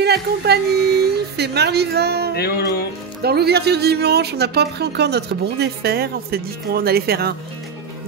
Et la compagnie, c'est Marliva. Et Holo. Dans l'ouverture du dimanche, on n'a pas pris encore notre bon dessert. On s'est dit qu'on allait faire un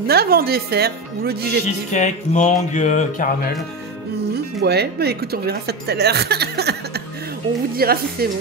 avant-dessert ou le digestif. Cheesecake, mangue, caramel. Ouais, bah écoute, on verra ça tout à l'heure. On vous dira si c'est bon.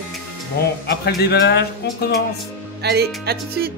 Bon, après le déballage, on commence. Allez, à tout de suite.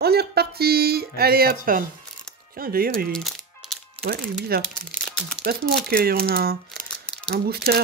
On est reparti. Allez hop. Tiens, d'ailleurs, il est bizarre. C'est pas souvent qu'on a un booster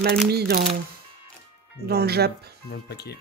mal mis dans le Jap. Dans le paquet.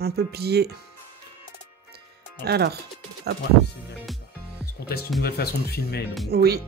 Un peu plié. Ah. Alors, hop. Ouais, c'est bien ça. Parce qu'on teste une nouvelle façon de filmer. Donc. Oui.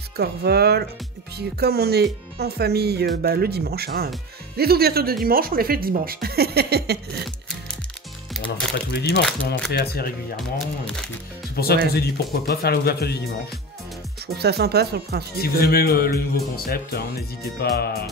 Score vol. Et puis, comme on est en famille le dimanche, hein, les ouvertures de dimanche, on les fait le dimanche. On n'en fait pas tous les dimanches, mais on en fait assez régulièrement. C'est pour ça qu'on s'est dit pourquoi pas faire l'ouverture du dimanche. Je trouve ça sympa sur le principe. Si vous aimez le nouveau concept, n'hésitez pas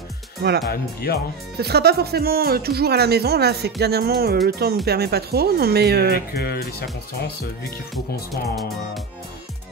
à nous dire. Hein. Ce sera pas forcément toujours à la maison, là, c'est que dernièrement le temps nous permet pas trop. Non, mais avec les circonstances, vu qu'il faut qu'on soit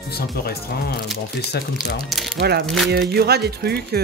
tous un peu restreints, on fait ça comme ça. Hein. Voilà, mais il y aura des trucs,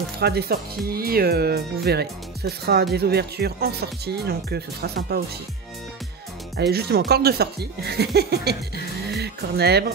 on fera des sorties, vous verrez. Ce sera des ouvertures en sortie, donc ce sera sympa aussi. Allez, justement, corde de sortie. Cornèbre.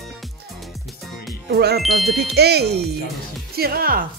Oui. Voilà, passe de pique. Hey, tira.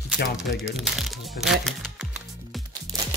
Qui tire un peu la gueule. Ouais.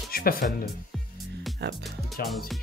Je suis pas fan de Hop. tire un motif.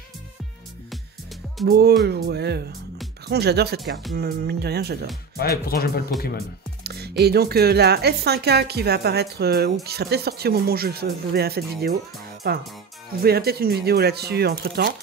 Bon, ouais. Par contre, j'adore cette carte. Mine de rien, j'adore. Ouais, pourtant j'aime pas le Pokémon. Et donc la S5K qui va apparaître, ou qui sera peut-être sortie au moment où vous verrez cette vidéo. Enfin, vous verrez peut-être une vidéo là-dessus entre temps.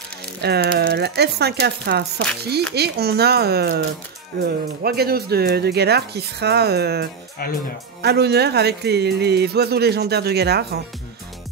La S5K sera sortie et on a le Roi Gados de Galar qui sera à l'honneur avec les oiseaux légendaires de Galar.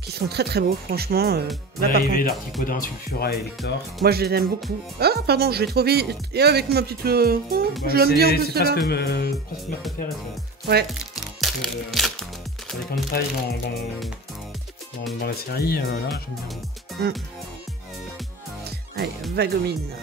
Qui sont très très beaux, franchement. L'arrivée d'Articodin, Sulfura et Elector. Moi je les aime beaucoup. Ah, pardon, je vais trop vite. Et avec ma petite. Je l'aime bien un peu c'est celle-là. presque ma préférée, ça. Ouais. Avec un taille dans la série, là, j'aime bien. Allez, Vagomine.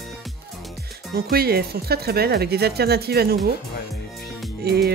Donc, oui, elles sont très très belles avec des alternatives à nouveau. Ouais, et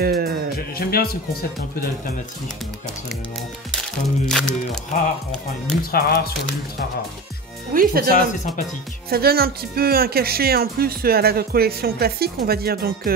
j'aime bien ce concept un peu d'alternatif, personnellement. Comme une rare, enfin une ultra rare sur l'ultra rare. Oui, ça c'est sympathique. Ça donne un petit peu un cachet en plus à la collection classique, on va dire. Donc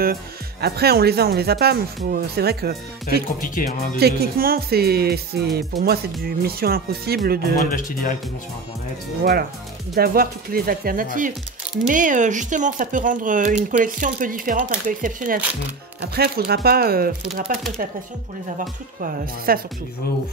après, on les a pas, mais c'est vrai que ça va être compliqué. Hein, techniquement, pour moi, c'est du mission impossible à moins de l'acheter directement sur internet. Voilà, d'avoir toutes les alternatives. Ouais. Mais justement, ça peut rendre une collection un peu différente, un peu exceptionnelle. Après, faudra pas se mettre la pression pour les avoir toutes, quoi. C'est ça surtout. Il vaut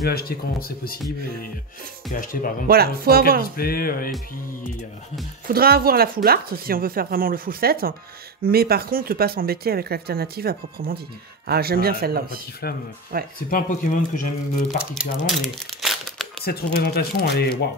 mieux acheter quand c'est possible que acheter par exemple voilà, faut avoir display et puis. Faudra avoir la full art si on veut faire vraiment le full set, mais par contre, pas s'embêter avec l'alternative à proprement dit. Ah, j'aime bien celle-là aussi. Petit flamme. Ouais. C'est pas un Pokémon que j'aime particulièrement, mais cette représentation, elle est waouh.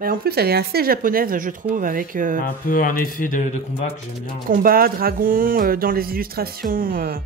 Mais en plus, elle est assez japonaise, je trouve, avec un peu un effet de combat que j'aime bien. Combat, dragon, dans les illustrations.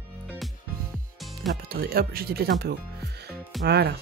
Hop, attendez, hop, j'étais peut-être un peu haut. Voilà.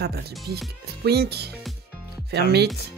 Rapace de pique, Spwink, Fermite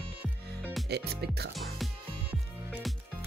et Spectra.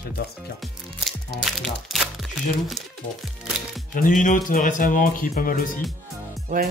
J'adore cette carte. Là. Je suis jaloux. Bon. J'en ai une autre récemment qui est pas mal aussi. Ouais.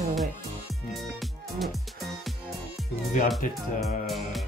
Vous verrez peut-être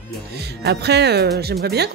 bientôt. Après, j'aimerais bien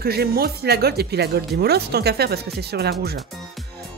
que j'aime moi aussi la Gold, et puis la Gold des Molos, tant qu'à faire, parce que c'est sur la rouge.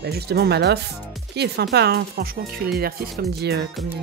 Bah, justement, Malos, qui est sympa, hein, franchement, qui fait l'exercice, comme dit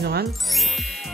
Noran.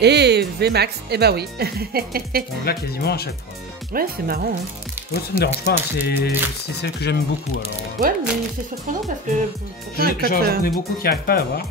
Et VMAX, et bah oui. On l'a quasiment à chaque fois. Ouais, c'est marrant. Hein. Moi, ça me dérange pas, c'est celle que j'aime beaucoup. Alors. Ouais, mais c'est surprenant parce que. J'en connais beaucoup qui n'arrivent pas à l'avoir.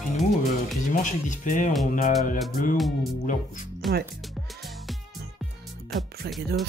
Puis nous, quasiment chaque display, on a la bleue ou la rouge. Ouais. Hop, Flagados.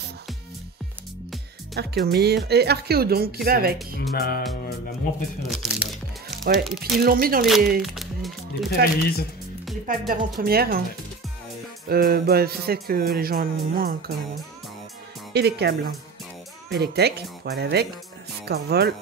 Archéomir et Archéodon qui va avec. La moins préférée, celle-là. Ouais, et puis ils l'ont mis dans les packs d'avant-première. Hein. Ouais. C'est celle que les gens aiment moins quand même. Et les câbles. Electek, pour aller avec. Scorvol.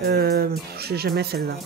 Je sais jamais celle-là.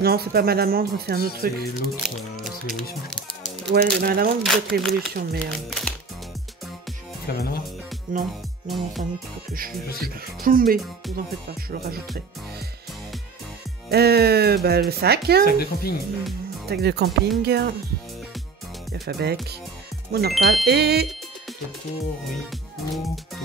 Non, c'est pas Malamandre, c'est un autre truc. C'est l'autre, c'est l'évolution, je crois. Ouais, Malamandre, vous êtes l'évolution, mais... Flamanoir. Non, c'est un autre truc que je sais pas. Je vous le mets, vous en faites pas, je le rajouterai. Le sac. Sac de camping. Sac de camping. Alphabec. Monorpal et...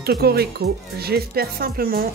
Tokorico. J'espère simplement,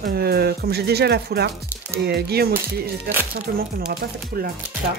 comme j'ai déjà la full art, et Guillaume aussi, j'espère simplement qu'on n'aura pas cette full art là.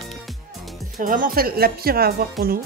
Ce serait vraiment la pire à avoir pour nous.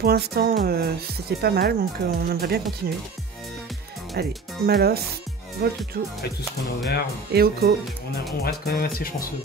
Pour l'instant, c'était pas mal, donc on aimerait bien continuer. Allez, Malos, Voltutu. Avec tout ce qu'on a ouvert. Et Oko. On reste quand même assez chanceux.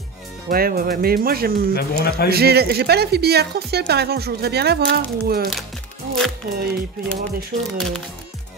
Ouais, mais moi j'aime. Bah bon, j'ai pas la phibie arc-en-ciel par exemple, je voudrais bien l'avoir, ou autre, il peut y avoir des choses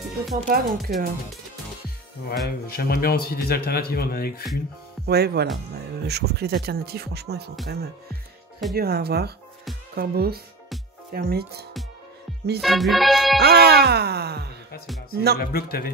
plutôt sympas, donc... Ouais, j'aimerais bien aussi des alternatives, on en a avec qu'une. Ouais, voilà, je trouve que les alternatives, franchement, elles sont quand même très dures à avoir. Corbeau, Thermite, Miss Bulle. Ah c'est la bleue que t'avais.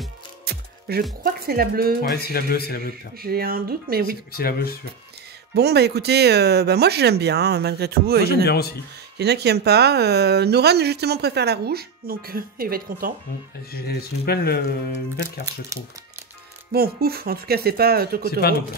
Je crois que c'est la bleue. Ouais, c'est la bleue que t'as. J'ai un doute, mais oui. C'est la bleue, sûr. Bon, bah écoutez, moi j'aime bien, malgré tout. Moi j'aime bien aussi. Il y en a qui aiment pas. Noran justement préfère la rouge, donc il va être content. C'est une belle carte, je trouve. Bon, ouf, en tout cas c'est pas Tokotoro. C'est pas un double.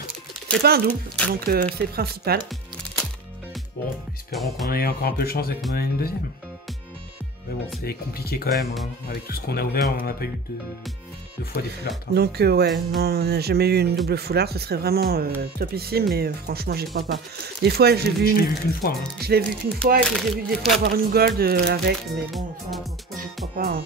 C'est pas un double, donc c'est principal. Bon, espérons qu'on ait encore un peu de chance et qu'on en ait une deuxième. Mais bon, c'est compliqué quand même, hein. Avec tout ce qu'on a ouvert, on n'a pas eu deux fois des full art. Hein. Donc ouais, non, on n'a jamais eu une double full art, ce serait vraiment topissime, mais franchement j'y crois pas. Des fois j'ai vu... Je l'ai vu qu'une fois. Hein. Je l'ai vu qu'une fois, et puis j'ai vu des fois avoir une gold avec, mais bon, ça, j'y crois pas. Hein.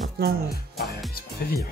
Maintenant... Ouais, c'est pas fait vivre.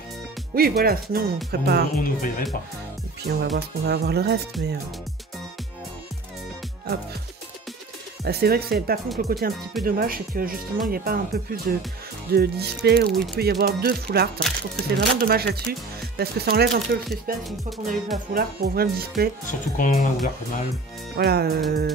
Oui, voilà, sinon on ferait pas... On n'ouvrirait pas. Et puis on va voir ce qu'on va avoir le reste, mais... Hop. Bah, c'est vrai que c'est par contre le côté un petit peu dommage, c'est que justement il n'y a pas un peu plus de display où il peut y avoir deux full art. Je trouve que c'est vraiment dommage là-dessus, parce que ça enlève un peu le suspense une fois qu'on a eu la full art pour ouvrir le display. Surtout quand on a ouvert pas mal. Voilà,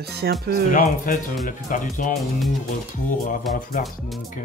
c'est un peu... Parce que là en fait, la plupart du temps on ouvre pour avoir la full art, donc...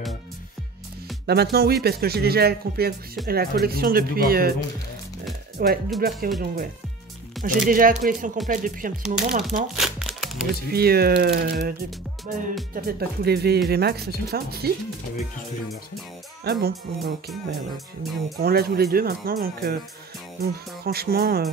Bah maintenant oui, parce que j'ai déjà la collection depuis... ouais, double archéodon, ouais. J'ai déjà la collection complète depuis un petit moment maintenant. Depuis, t'as peut-être pas tous les VMAX, c'est ça? Si. Avec tout ce que j'ai versé. Ah bon, bah, ok. Bah, donc, on l'a tous les deux maintenant, donc franchement,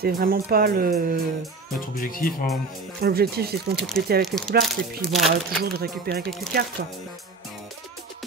c'est vraiment pas notre objectif. Hein. L'objectif, c'est de compléter avec les full art et puis bon, toujours de récupérer quelques cartes, quoi.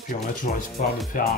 Puis on a toujours l'espoir de faire...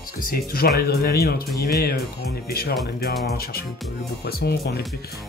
Parce que c'est toujours l'adrénaline, entre guillemets, quand on est pêcheur, on aime bien chercher le beau poisson, quand on est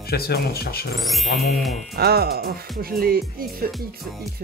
chasseur, on cherche vraiment... Ah, je l'ai X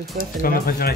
fois, c'est pas ma préférée.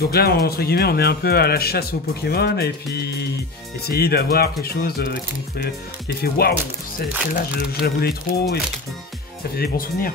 Donc là, entre guillemets, on est un peu à la chasse aux Pokémon, et puis essayer d'avoir quelque chose qui nous fait l'effet waouh, celle-là, je la voulais trop, et puis ça fait des bons souvenirs.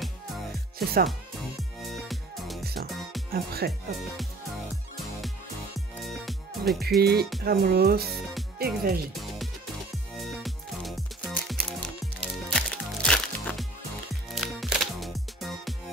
C'est ça. C'est ça. Après, hop. Recuit, Ramolos, Exagite.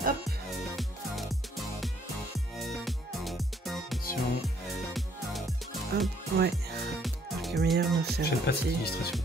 Hop. Attention. Hop, ouais. Archimir, j'aime pas cette illustration.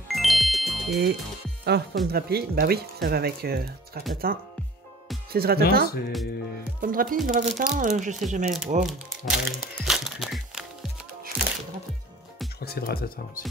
Et... oh, pomme drapi. Bah oui, ça va avec Dratatin. C'est Dratatin? Non, c'est... Pomme drapi, Dratatin, je sais jamais. Wow. Ouais, je sais plus. Je crois que c'est Dratatin aussi.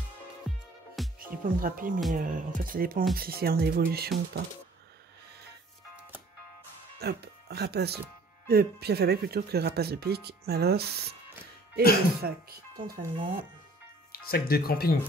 Je dis pomme drapi, mais en fait ça dépend si c'est en évolution ou pas. Hop, rapace de Piafabec plutôt que rapace de pique, Malos. Et le sac d'entraînement. Sac de camping.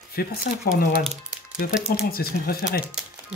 Fais pas ça pour Noran. Tu vas pas être content, c'est son préféré.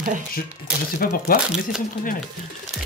Ouais. Je sais pas pourquoi, mais c'est son préféré.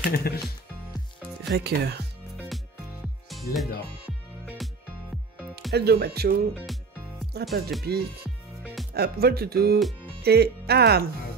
C'est vrai que... il l'adore. Aldo Macho, rapace de pique, hop, Voltutu, et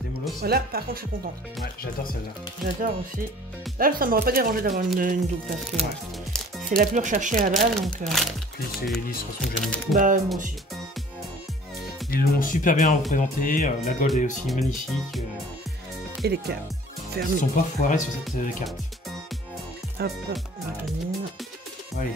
Démolos. Voilà, par contre je suis contente. Ouais, j'adore celle-là. J'adore aussi. Là, ça m'aurait pas dérangé d'avoir une double parce que c'est la plus recherchée à la base, donc... Puis c'est l'illustration que j'aime beaucoup. Bah, moi aussi. Ils l'ont super bien représenté, la gold est aussi magnifique. Et les câbles. Ils ne sont pas foirés sur cette carte. Hop, Draconine. Allez,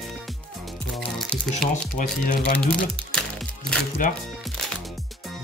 quelques chances pour essayer d'avoir une double. de couleur.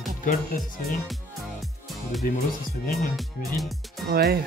De gold, là, ça serait bien. De démolo, ça serait bien, t'imagines? Ouais.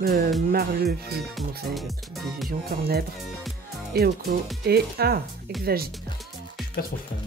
Marleux, je sais comment ça Division, Cornèbre, Eoko et Exagite. Je suis pas trop fan.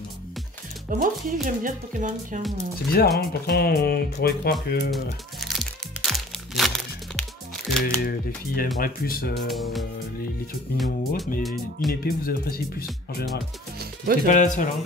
Moi aussi, j'aime bien ce Pokémon, tiens. C'est bizarre, hein, pourtant on pourrait croire que les filles aimeraient plus les trucs mignons ou autres, mais une épée vous appréciez plus en général. Ouais, c'est pas la seule, hein.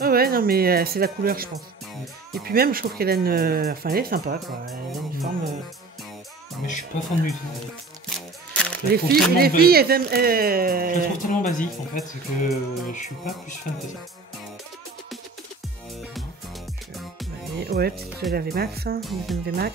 Ouais, non, mais c'est la couleur, je pense. Et puis même, je trouve qu'elle a une... Enfin, elle est sympa, quoi. Elle a une forme... Mais je suis pas fan du tout. Les filles, elles aiment... Je la trouve tellement basique, en fait, que je suis pas plus fan que ça. Ouais, peut-être que la VMAX, hein. Deuxième VMAX.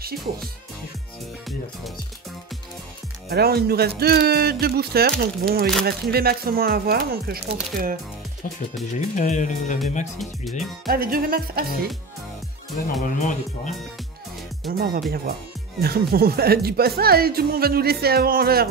Chiffos. Alors, il nous reste deux boosters, donc bon, il nous reste une VMAX au moins à avoir, donc je pense que... Oh, tu l'as pas déjà eu, la VMAX, si, tu les as eu? Ah, les deux VMAX, si. Là, normalement, il n'y a plus rien. Normalement, on va bien voir. Bon, dis pas ça, allez, tout le monde va nous laisser avant l'heure.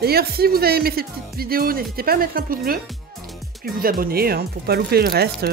D'ailleurs, si vous avez aimé cette petite vidéo, n'hésitez pas à mettre un pouce bleu, puis vous abonner, hein, pour pas louper le reste.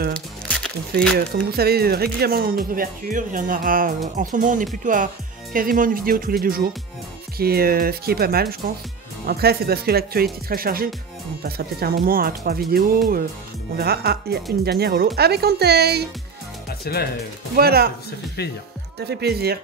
On fait, comme vous savez, régulièrement dans nos ouvertures. Il y en aura... en ce moment, on est plutôt à quasiment une vidéo tous les 2 jours, ce qui est pas mal, je pense. Après, c'est parce que l'actualité est très chargée. On passera peut-être un moment à 3 vidéos. On verra. Ah, il y a une dernière holo avec Entei. Ah, celle-là, voilà. Ça fait plaisir. Ça fait plaisir.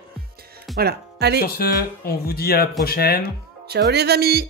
Voilà. Allez. Sur ce, on vous dit à la prochaine. Ciao les amis.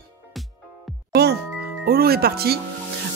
Bon, holo est parti.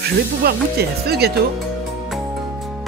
Je vais pouvoir goûter à ce gâteau.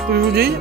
Je vous dis.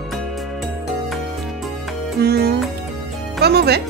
Pas mauvais.